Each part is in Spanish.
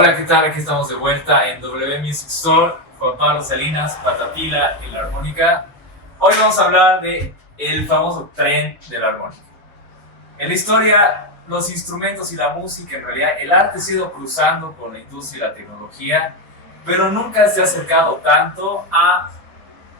Hola, ¿qué tal? Aquí estamos de vuelta en W Music Store. Juan Pablo Salinas, Patatila en la armónica. Hoy vamos a hablar de el famoso tren de la armónica. En la historia, los instrumentos y la música, en realidad, el arte se ha ido cruzando con la industria y la tecnología, pero nunca se ha acercado tanto a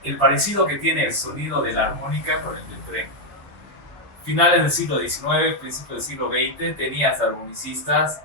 el parecido que tiene el sonido de la armónica con el del tren. Finales del siglo XIX, principios del siglo XX, tenías armonicistas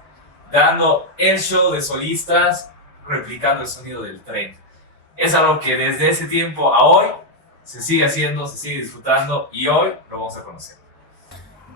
dando el show de solistas, replicando el sonido del tren. Es algo que desde ese tiempo a hoy se sigue haciendo, se sigue disfrutando y hoy lo vamos a conocer.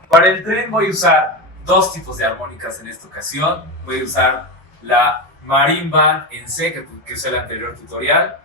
Para el tren voy a usar dos tipos de armónicas en esta ocasión. Voy a usar la Marine Band en C, que usé en el anterior tutorial,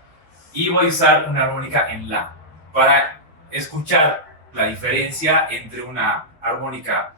y voy a usar una armónica en La, para escuchar la diferencia entre una armónica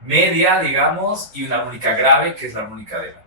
media, digamos, y una armónica grave, que es la armónica de La.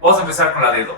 Vamos a empezar con la de Do.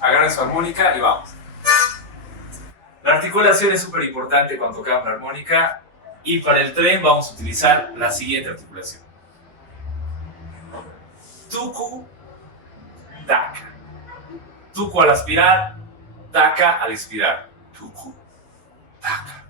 Agarren su armónica y vamos. La articulación es súper importante cuando tocamos la armónica, y para el tren vamos a utilizar la siguiente articulación: tuku, taka. Tuku al aspirar, taka al expirar. Tuku, taka.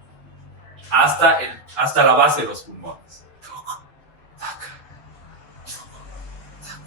Hasta la base de los pulmones. Tuku, taka. Tuku, taka.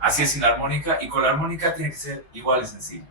Así es sin la armónica, y con la armónica tiene que ser igual de sencillo.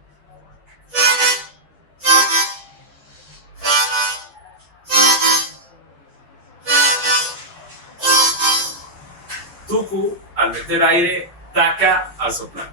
Tuku al meter aire, taka al soplar.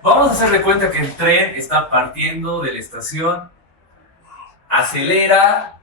Vamos a hacer de cuenta que el tren está partiendo de la estación, acelera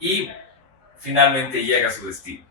y finalmente llega a su destino.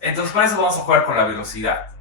Entonces, para eso vamos a jugar con la velocidad.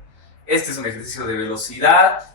Este es un ejercicio de velocidad,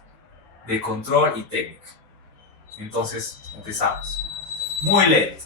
de control y técnica. Entonces, empezamos. Muy lento.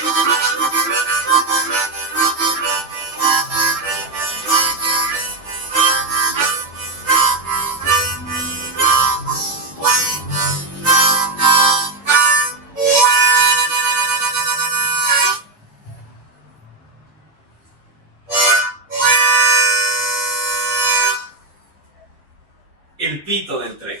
El pito del tren.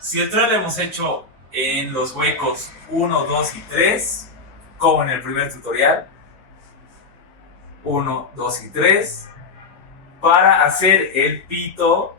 Si el tren lo hemos hecho en los huecos 1, 2 y 3, como en el primer tutorial, 1, 2 y 3, para hacer el pito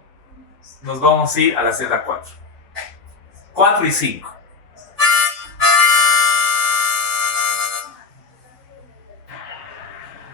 nos vamos a ir a la celda 4. 4 y 5.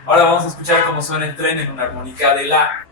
Ahora vamos a escuchar cómo suena el tren en una armónica de La.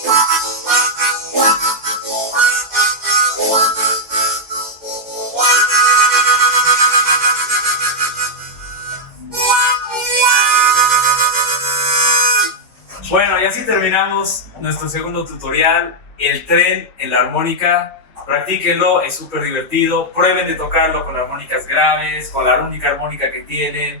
Bueno, y así terminamos nuestro segundo tutorial, el tren en la armónica. Practíquenlo, es súper divertido. Prueben de tocarlo con armónicas graves, con la única armónica que tienen.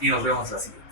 Y nos vemos la siguiente.